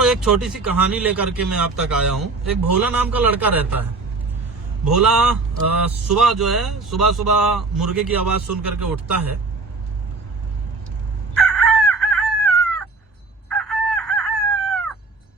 दोस्तों एक छोटी सी कहानी लेकर के मैं आप तक आया हूँ। एक भोला नाम का लड़का रहता है। भोला सुबह जो है सुबह सुबह मुर्गे की आवाज सुन करके उठता है।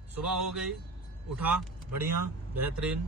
सुबह हो गई, उठा, बढ़िया बेहतरीन,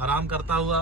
आराम करता हुआ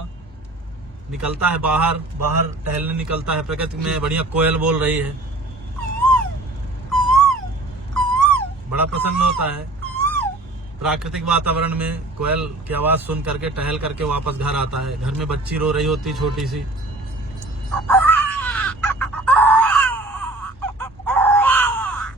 निकलता है बाहर टहलने निकलता है। प्रकृति में बढ़िया कोयल बोल रही है, बड़ा प्रसन्न होता है। प्राकृतिक वातावरण में कोयल की आवाज सुन करके टहल करके वापस घर आता है। घर में बच्ची रो रही होती छोटी सी।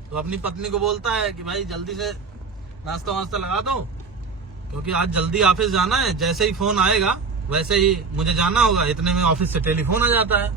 तो अपनी पत्नी को बोलता है कि भाई जल्दी से नाश्ता वास्ता लगा दो, क्योंकि आज जल्दी ऑफिस जाना है। जैसे ही फोन आएगा वैसे ही मुझे जाना होगा। इतने में ऑफिस से टेलीफोन आ जाता है।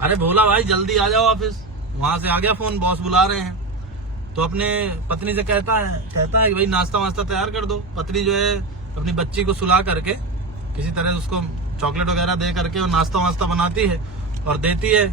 अरे भोला भाई जल्दी आ जाओ ऑफिस। वहां से आ गया फोन, बॉस बुला रहे हैं। तो अपने पत्नी से कहता है कि भाई नाश्ता वास्ता तैयार कर दो। पत्नी जो है अपनी बच्ची को सुला करके किसी तरह उसको चॉकलेट वगैरह दे करके और नाश्ता वास्ता बनाती है और देती है।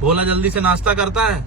भोला जल्दी से नाश्ता करता है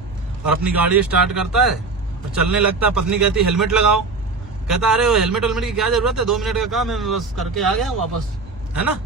और अपनी गाड़ी स्टार्ट करता है और चलने लगता है। पत्नी कहती है हेलमेट लगाओ। कहता अरे हेलमेट की क्या जरूरत है, 2 मिनट का काम है, मैं बस करके आ गया वापस, है ना।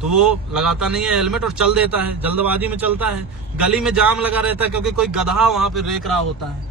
तो वो लगाता नहीं है हेलमेट और चल देता है। जल्दबाजी में चलता है। गली में जाम लगा रहता है क्योंकि कोई गधा वहां पे रेक रहा होता है।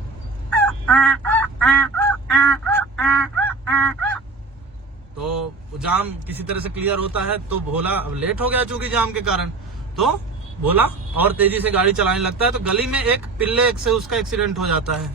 तो जाम किसी तरह से क्लियर होता है। तो भोला अब लेट हो गया चूंकि जाम के कारण, तो भोला और तेजी से गाड़ी चलाने लगता है। तो गली में एक पिल्ले से उसका एक्सीडेंट हो जाता है।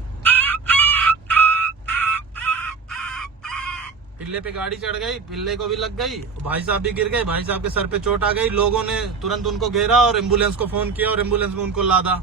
पिल्ले पे गाड़ी चढ़ गई, पिल्ले को भी लग गई, भाई साहब भी गिर गए। भाई साहब के सर पे चोट आ गई। लोगों ने तुरंत उनको घेरा और एम्बुलेंस को फोन किया और एम्बुलेंस में उनको लादा।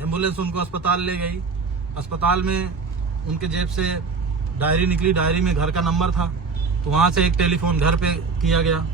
एम्बुलेंस उनको अस्पताल ले गई। अस्पताल में उनके जेब से डायरी निकली। डायरी में घर का नंबर था। तो वहां से एक टेलीफोन घर पे किया गया।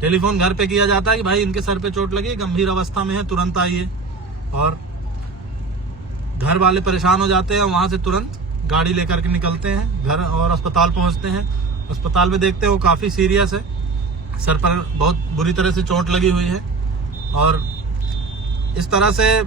टेलीफोन घर पे किया जाता है कि भाई इनके सर पे चोट लगी, गंभीर अवस्था में है, तुरंत आइए। और घर वाले परेशान हो जाते हैं। वहां से तुरंत गाड़ी लेकर के निकलते हैं घर और अस्पताल पहुंचते हैं। अस्पताल में देखते हैं वो काफी सीरियस है, सर पर बहुत बुरी तरह से चोट लगी हुई है। और इस तरह से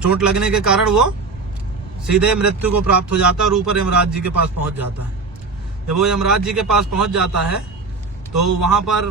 चोट लगने के कारण वो सीधे मृत्यु को प्राप्त हो जाता है और ऊपर यमराज जी के पास पहुंच जाता है। जब वो यमराज जी के पास पहुंच जाता है तो वहां पर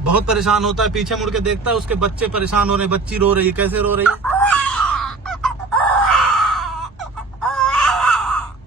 बहुत परेशान होता है। पीछे मुड़ के देखता है उसके बच्चे परेशान हो रहे हैं। बच्ची रो रही है। कैसे रो रही है?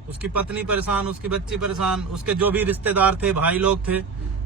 उसकी पत्नी परेशान, उसकी बच्ची परेशान, उसके जो भी रिश्तेदार थे, भाई लोग थे,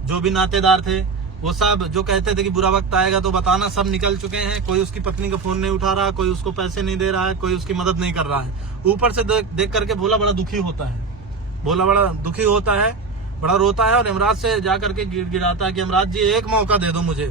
जो भी नातेदार थे, वो सब जो कहते थे कि बुरा वक्त आएगा तो बताना, सब निकल चुके हैं। कोई उसकी पत्नी का फोन नहीं उठा रहा, कोई उसको पैसे नहीं दे रहा है, कोई उसकी मदद नहीं कर रहा है। ऊपर से देख करके भोला बड़ा दुखी होता है। भोला बड़ा दुखी होता है, बड़ा रोता है और यमराज से जा करके गिड़गिड़ाता है कि यमराज जी एक मौका दे दो मुझे,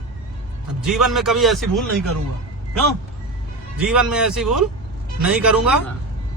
जीवन में कभी ऐसी भूल नहीं करूंगा। क्यों? जीवन में ऐसी भूल नहीं करूंगा।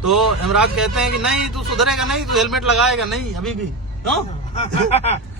तो यमराज कहते हैं कि नहीं तू सुधरेगा नहीं, तू हेलमेट लगाएगा नहीं अभी भी। क्यों?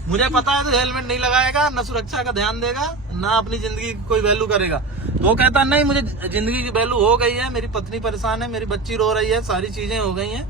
मुझे पता है तू हेलमेट नहीं लगाएगा, न सुरक्षा का ध्यान देगा, ना अपनी जिंदगी की कोई वैल्यू करेगा। तो वो कहता नहीं, मुझे जिंदगी की वैल्यू हो गई है, मेरी पत्नी परेशान है, मेरी बच्ची रो रही है, सारी चीजें हो गई हैं,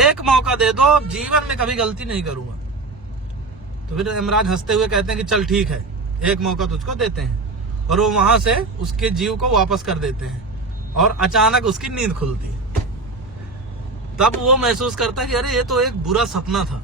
एक मौका दे दो, जीवन में कभी गलती नहीं करूंगा। तो फिर यमराज हंसते हुए कहते हैं कि चल ठीक है, एक मौका तुझको देते हैं। और वो वहां से उसके जीव को वापस कर देते हैं और अचानक उसकी नींद खुलती है। तब वो महसूस करता है कि अरे ये तो एक बुरा सपना था।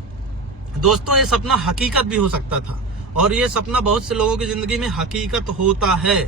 दोस्तों ये सपना हकीकत भी हो सकता था और ये सपना बहुत से लोगों की जिंदगी में हकीकत होता है।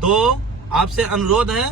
तो आपसे अनुरोध है,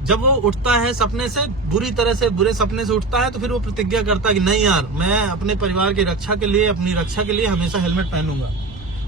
जब वो उठता है सपने से, बुरी तरह से बुरे सपने से उठता है, तो फिर वो प्रतिज्ञा करता है कि नहीं यार, मैं अपने परिवार की रक्षा के लिए, अपनी रक्षा के लिए हमेशा हेलमेट पहनूंगा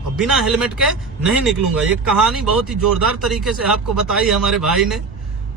और बिना हेलमेट के नहीं निकलूंगा। ये कहानी बहुत ही जोरदार तरीके से आपको बताई है हमारे भाई ने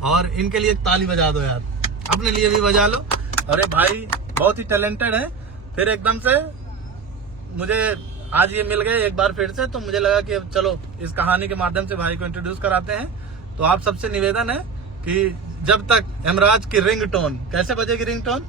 और इनके लिए एक ताली बजा दो यार, अपने लिए भी बजा लो। अरे भाई बहुत ही टैलेंटेड है। फिर एकदम से मुझे आज ये मिल गए एक बार फिर से, तो मुझे लगा कि चलो इस कहानी के माध्यम से भाई को इंट्रोड्यूस कराते हैं। तो आप सबसे निवेदन है कि जब तक यमराज की रिंगटोन, कैसे बजेगी रिंगटोन?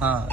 हाँ,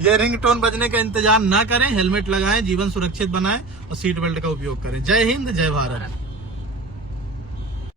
ये रिंगटोन बजने का इंतजार ना करें, हेलमेट लगाएं, जीवन सुरक्षित बनाएं और सीट बेल्ट का उपयोग करें। जय हिंद, जय भारत।